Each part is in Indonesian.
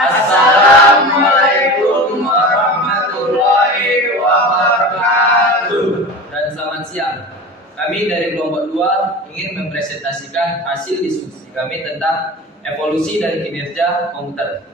Assalamualaikum warahmatullahi wabarakatuh. Dan selamat siang. Kami dari kelompok 2 ingin mempresentasikan hasil diskusi kami tentang evolusi dan kinerja komputer.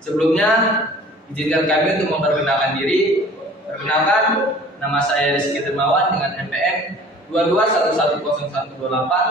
Sebelumnya, izinkan kami untuk memperkenalkan diri. Perkenalkan, nama saya Rizky Dermawan dengan NPM 22110128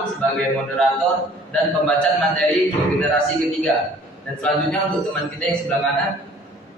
sebagai moderator dan pembacaan materi generasi ketiga. Dan selanjutnya untuk teman kita yang sebelah kanan.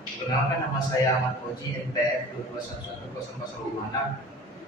Perkenalkan, nama saya Ahmad Koji, NPM 22110056.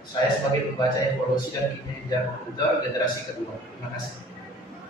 Saya sebagai pembaca evolusi dan kinerja komputer generasi kedua. Terima kasih.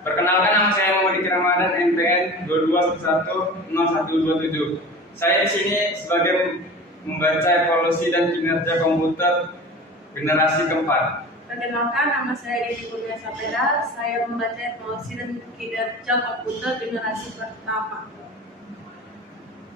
Perkenalkan, nama saya Muhammad Ramadan, NPM 22110127. Saya di sini sebagai membaca evolusi dan kinerja komputer generasi keempat. Perkenalkan, nama saya Didi Kurnia Sapera. Saya membaca evolusi dan kinerja komputer generasi pertama.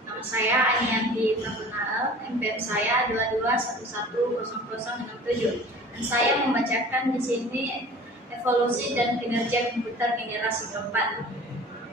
Nama saya Anianti Tafunal, NPM saya 22110067 dan saya membacakan di sini evolusi dan kinerja komputer generasi keempat.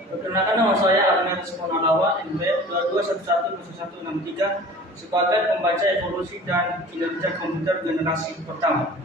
Perkenalkan, nama saya Agnes Monalawa, NPM 22110163 sebagai pembaca evolusi dan kinerja komputer generasi pertama.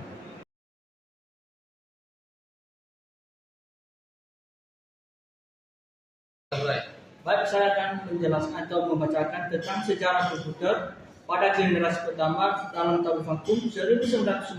Baik, saya akan menjelaskan atau membacakan tentang sejarah komputer pada generasi pertama dalam tahun vakum 1955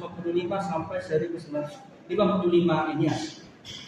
sampai 1955 ini.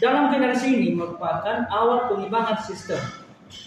Dalam generasi ini merupakan awal pengembangan sistem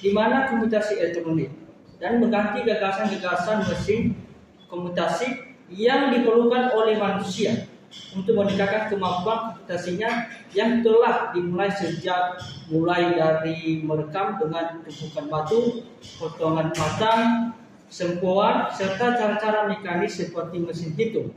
di mana komputasi elektronik dan mengganti gagasan-gagasan mesin komputasi yang diperlukan oleh manusia untuk meningkatkan kemampuan komputasinya yang telah dimulai sejak mulai dari merekam dengan tumpukan batu, potongan batang, sempoan, serta cara-cara mekanis seperti mesin hitung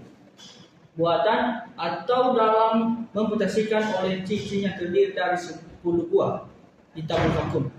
buatan atau dalam memputasikan oleh cincin yang terdiri dari 10 buah di tabung vakum.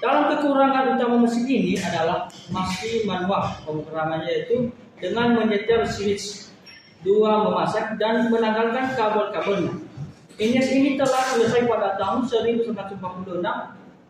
Dalam kekurangan utama mesin ini adalah masih manual pemrogramannya, yaitu dengan menyetel switch 2 memasang dan menanggalkan kabel-kabelnya. INIAS ini telah selesai pada tahun 1946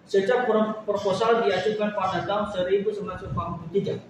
sejak proposal diajukan pada tahun 1943.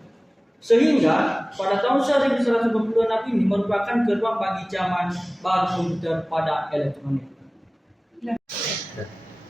Sehingga pada tahun 1946 ini merupakan gerbang bagi zaman baru komputer pada elektronik.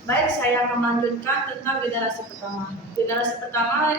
Baik, saya akan melanjutkan tentang generasi pertama. Generasi pertama,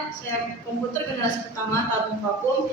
komputer generasi pertama tabung vakum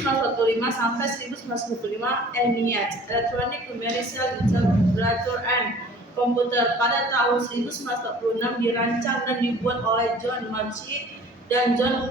1945 sampai 1945 ENIAC, Electronic Numerical Interpolator and Computer, pada tahun 1946 dirancang dan dibuat oleh John Maci dan John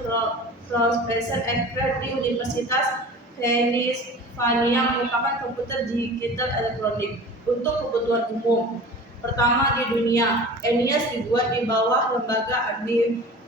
Professor Eckert di Universitas Pennsylvania, merupakan komputer digital elektronik untuk kebutuhan umum pertama di dunia. ENIAC dibuat di bawah lembaga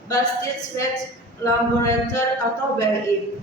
Bastille Research Laboratory atau BRI,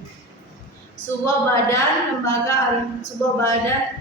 sebuah badan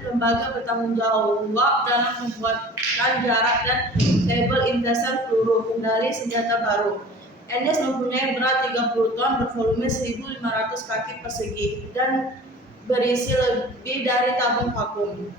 lembaga bertanggung jawab dalam membuatkan jarak dan kabel lintasan peluru kendali senjata baru. ENIAC mempunyai berat 30 ton, bervolume 1.500 kaki persegi dan berisi lebih dari tabung vakum.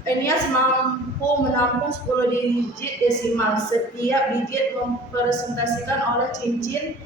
ENIAC mampu menampung 10 digit desimal. Setiap digit merepresentasikan oleh cincin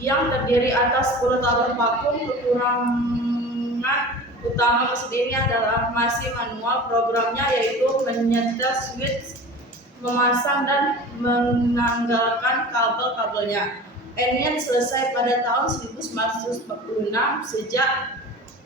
yang terdiri atas 10 tabung vakum. Kekurangan utama mesin ini adalah masih manual programnya, yaitu menyetel switch, memasang dan menanggalkan kabel-kabelnya. ENIAC selesai pada tahun 1946 sejak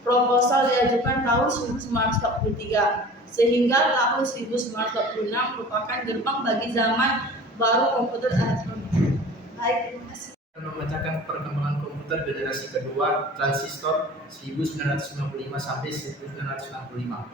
proposal diajukan tahun 1943. Sehingga tahun 1946 merupakan gerbang bagi zaman baru komputer elektronik. Baik, terima kasih. Membacakan perkembangan komputer generasi kedua, transistor 1995 sampai 1965.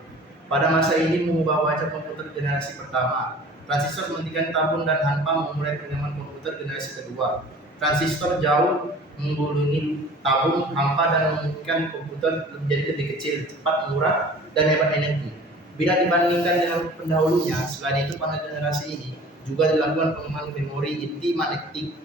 Pada masa ini mengubah wajah komputer generasi pertama. Transistor menghentikan tabung dan tanpa memulai perkembangan komputer generasi kedua. Transistor jauh menggulungi tabung hampa dan memungkinkan komputer menjadi lebih kecil, cepat, murah, dan hemat energi. Bila dibandingkan dengan pendahulunya, selain itu pada generasi ini juga dilakukan pengembangan memori inti magnetik.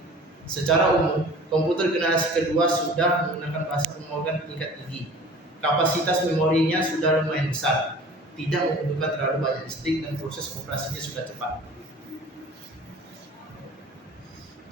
Secara umum, komputer generasi kedua sudah menggunakan bahasa pemrograman tingkat tinggi. Kapasitas memorinya sudah lumayan besar, tidak membutuhkan terlalu banyak listrik dan proses operasinya sudah cepat.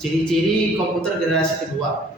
Ciri-ciri komputer generasi kedua.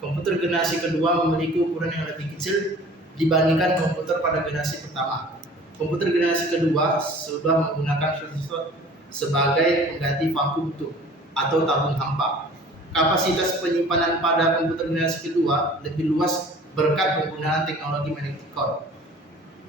Komputer generasi kedua memiliki ukuran yang lebih kecil dibandingkan komputer pada generasi pertama. Komputer generasi kedua sudah menggunakan transistor sebagai pengganti vacuum tube atau tabung hampa. Kapasitas penyimpanan pada komputer generasi kedua lebih luas berkat penggunaan teknologi magnetic core,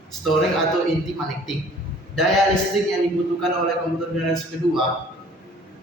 storing atau inti magnetik. Daya listrik yang dibutuhkan oleh komputer generasi kedua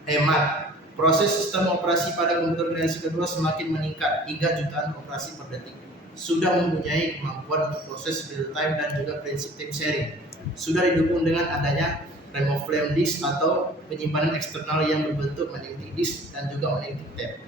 hemat. Proses sistem operasi pada komputer generasi kedua semakin meningkat hingga jutaan operasi per detik. Sudah mempunyai kemampuan untuk proses real time dan juga prinsip time sharing. Sudah didukung dengan adanya remote flash disk atau penyimpanan eksternal yang berbentuk magnetic disk dan juga magnetic tape.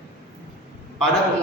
Pada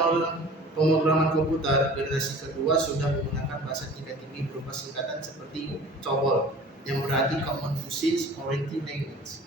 pemrograman komputer generasi kedua sudah menggunakan bahasa tingkat tinggi berupa singkatan seperti COBOL yang berarti Common Basic Oriented Language,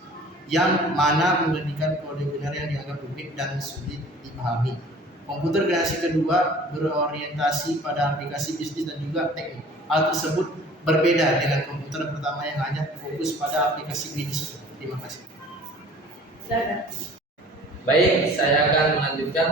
yang mana menjadikan kode biner yang dianggap rumit dan sulit dipahami. Komputer generasi kedua berorientasi pada aplikasi bisnis dan juga teknik. Hal tersebut berbeda dengan komputer pertama yang hanya fokus pada aplikasi bisnis. Terima kasih. Baik, saya akan melanjutkan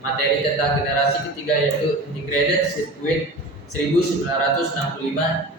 materi tentang generasi ketiga yaitu Integrated Circuit 1965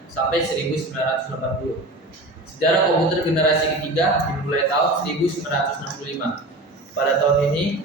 sampai 1980. Sejarah komputer generasi ketiga dimulai tahun 1965. Pada tahun ini,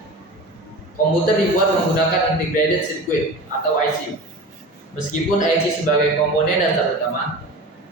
komputer dibuat menggunakan integrated circuit atau IC. Meskipun IC sebagai komponen dasar utama,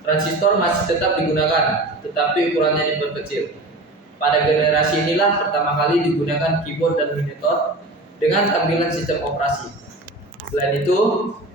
transistor masih tetap digunakan, tetapi ukurannya diperkecil. Pada generasi inilah pertama kali digunakan keyboard dan monitor dengan tampilan sistem operasi. Selain itu,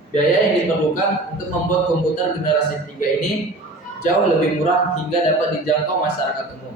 biaya yang diperlukan untuk membuat komputer generasi ketiga ini jauh lebih murah hingga dapat dijangkau masyarakat umum.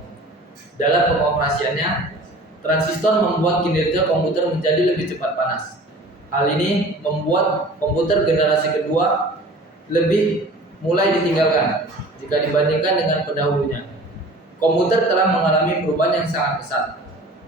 Dalam pengoperasiannya, transistor membuat kinerja komputer menjadi lebih cepat panas. Hal ini membuat komputer generasi kedua lebih mulai ditinggalkan jika dibandingkan dengan pendahulunya. Komputer telah mengalami perubahan yang sangat besar,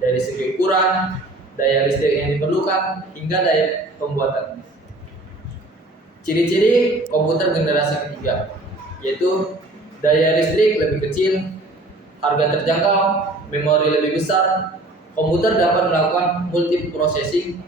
dari segi ukuran, daya listrik yang diperlukan, hingga daya pembuatan. Ciri-ciri komputer generasi ketiga yaitu daya listrik lebih kecil, harga terjangkau, memori lebih besar, komputer dapat melakukan multiprocessing,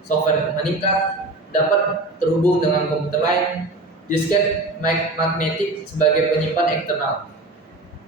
software meningkat, dapat terhubung dengan komputer lain, disket magnetik sebagai penyimpan eksternal,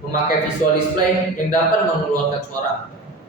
memakai visual display yang dapat mengeluarkan suara,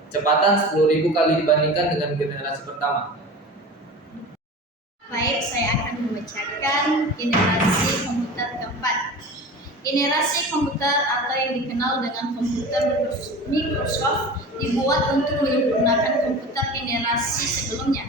kecepatan 10.000 kali dibandingkan dengan generasi pertama. Baik, saya akan membacakan generasi komputer keempat. Generasi komputer atau yang dikenal dengan komputer Microsoft dibuat untuk menyempurnakan komputer generasi sebelumnya.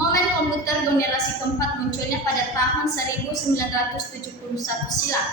Momen komputer generasi keempat munculnya pada tahun 1971 silam.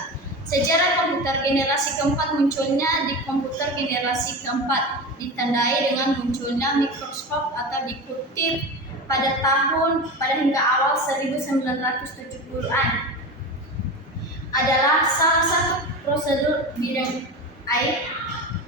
Sejarah komputer generasi keempat munculnya di komputer generasi keempat ditandai dengan munculnya mikroskop atau dikutip pada hingga awal 1970-an. Adalah salah satu prosedur bidang air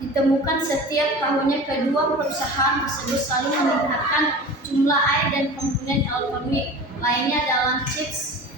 ditemukan setiap tahunnya. Kedua perusahaan tersebut selalu meningkatkan jumlah air dan komponen elektronik lainnya dalam chips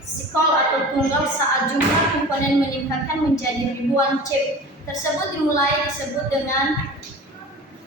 sikol atau tunggal saat jumlah komponen meningkatkan menjadi ribuan chip. Tersebut dimulai disebut dengan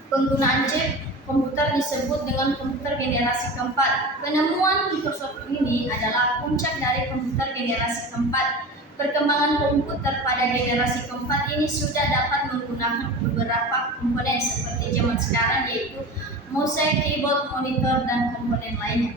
penggunaan chip komputer disebut dengan komputer generasi keempat. Penemuan Microsoft ini adalah puncak dari komputer generasi keempat. Perkembangan komputer pada generasi keempat ini sudah dapat menggunakan beberapa komponen seperti zaman sekarang, yaitu mouse, keyboard, monitor, dan komponen lainnya.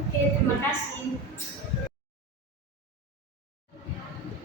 Oke, terima kasih.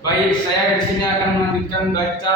Baik, saya di sini akan melanjutkan baca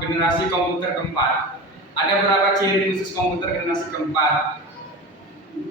generasi komputer keempat. Ada beberapa ciri khusus komputer generasi keempat.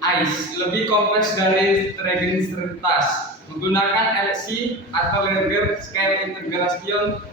ICE lebih kompleks dari Registertas, menggunakan LC atau Larger Scale Integration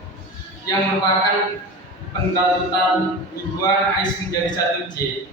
yang merupakan penggabungan ribuan ICE menjadi satu chip.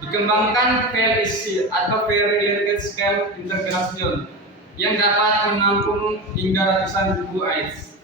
Dikembangkan VLC atau Very Large Scale Integration yang dapat menampung hingga ratusan ribu ICE.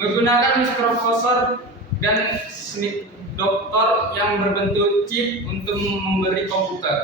Menggunakan mikroprosesor dan doktor yang berbentuk chip untuk memberi komputer.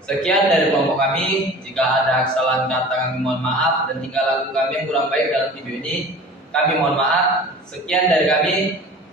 Sekian dari kelompok kami. Jika ada kesalahan kata kami mohon maaf, dan tingkah laku kami yang kurang baik dalam video ini, Kami mohon maaf. Sekian dari kami.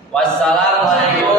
Wassalamualaikum